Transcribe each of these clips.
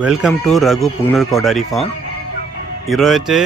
Welcome to Raghu Punganur dairy farm. ఈరోజు అయితే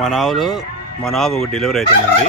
మన ఆవు ఒక డెలివరీ అవుతుందండి.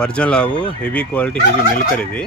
ఒరిజినల్ ఆవు, హెవీ క్వాలిటీ, హెవీ మిల్కర్. ఇది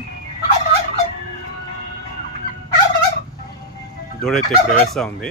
దూడైతే ఇప్పుడు వేస్తూ ఉంది.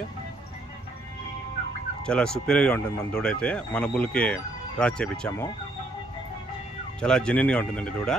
చాలా సుపీరియర్గా ఉంటుంది మన దూడైతే. మన బుల్కి క్రాస్ చేపించాము. చాలా జెన్యున్గా ఉంటుందండి దూడ.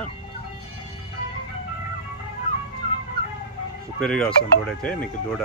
సుపీరియర్గా వస్తుంది దూడైతే. మీకు దూడ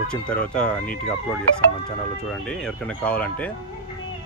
వచ్చిన తర్వాత నీట్గా అప్లోడ్ చేస్తాం మన ఛానల్లో, చూడండి. ఎవరికైనా కావాలంటే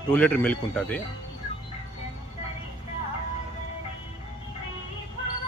2 లీటర్ మిల్క్ ఉంటుంది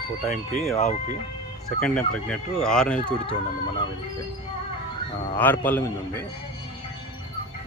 ఒక టైంకి. ఆవుకి సెకండ్ టైం ప్రెగ్నెంట్, 6 నెలలు చూడుతూ ఉందండి మన ఆవుకి. 6 పళ్ళ మీద ఉంది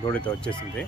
దూడైతే వచ్చేసింది.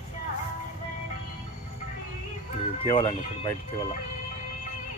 ఇది తీవాలండి, ఇప్పుడు బయట తీవాల.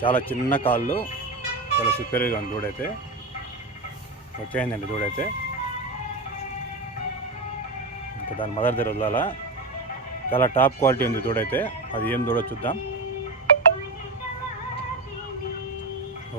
చాలా చిన్న కాళ్ళు, చాలా సుపీరియర్గా ఉంది దూడైతే. వచ్చేయండి దూడైతే. ఇంకా దాని మదర్ దగ్గర వదలాలా. చాలా టాప్ క్వాలిటీ ఉంది దూడైతే. అది ఏం దూడ చూద్దాం.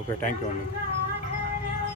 ఓకే, థ్యాంక్ యూ అండి.